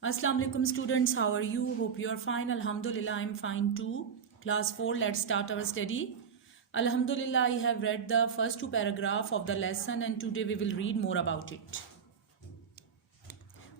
Assalamu alaikum students, how are you? Hope you are fine. Alhamdulillah, I am fine too. Class 4, let's start our study. Alhamdulillah, I have read the first two paragraphs of the lesson and today we will read more about it.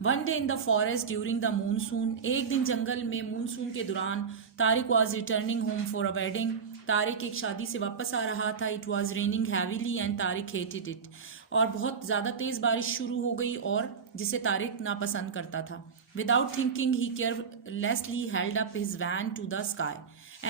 One day in the forest during the monsoon, एक दिन जंगल में monsoon के दौरान Tariq was returning home for a wedding. Tariq एक शादी से वापस आ रहा था. It was raining heavily and Tariq hated it. और बहुत ज़्यादा तेज़ बारिश शुरू हो गई और जिसे तारिक नापसंद करता था. Without thinking, he carelessly held up his van to the sky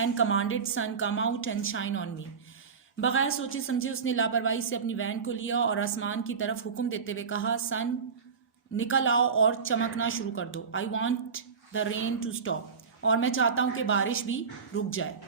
and commanded, "Sun, come out and shine on me." बगैर सोचे समझे उसने लापरवाही से अपनी वैन को लिया और आसमान की तरफ हुक्म देते हुए कहा, "सन, निकल आओ और चमकना शुरू कर दो। I want the rain to stop, और मैं चाहता हूँ कि बारिश भी रुक जाए."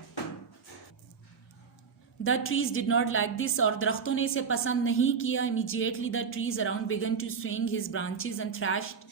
The trees did not like this, और दरख्तों ने इसे पसंद नहीं किया. Immediately the trees around began to swing his branches and thrashed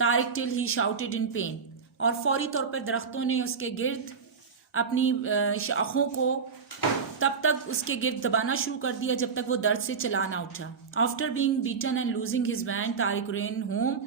Tariq till he shouted in pain, और फौरी तौर पर दरख्तों ने उसके गिर्द अपनी शाखों को तब तक उसके गिर्द दबाना शुरू कर दिया जब तक वो दर्द से चला ना उठा. After being beaten and losing his van, Tariq ran home,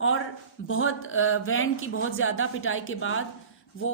और बहुत वैन की बहुत ज़्यादा पिटाई के बाद वो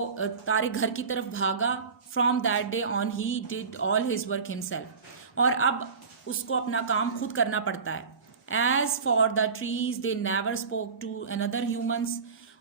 तारिक घर की तरफ भागा. From that day on he did all his work himself, और अब उसको अपना काम खुद करना पड़ता है. As for the trees they never spoke to another humans,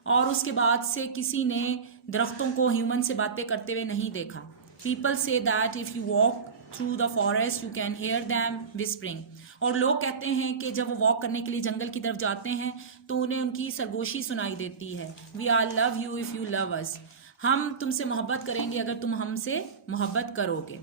और उसके बाद से किसी ने दरख्तों को ह्यूमन से बातें करते हुए नहीं देखा. People say that if you walk through the forest you can hear them whispering, और लोग कहते हैं कि जब वो वॉक करने के लिए जंगल की तरफ जाते हैं तो उन्हें उनकी सरगोशी सुनाई देती है. We all love you if you love us, हम तुमसे मोहब्बत करेंगे अगर तुम हमसे मोहब्बत करोगे.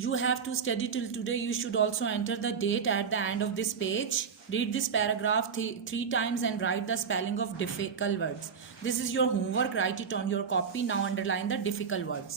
You have to study till today. You should also enter the date at the end of this page. Read this paragraph three times and write the spelling of difficult words. This is your homework. Write it on your copy. Now underline the difficult words.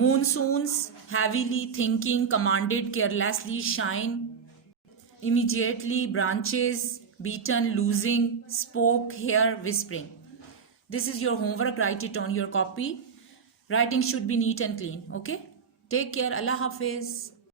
Monsoons, heavily thinking, commanded, carelessly, shine, immediately, branches, beaten, losing, spoke, hear, whispering. This is your homework. Write it on your copy. Writing should be neat and clean. Okay? Take care. Allah Hafiz.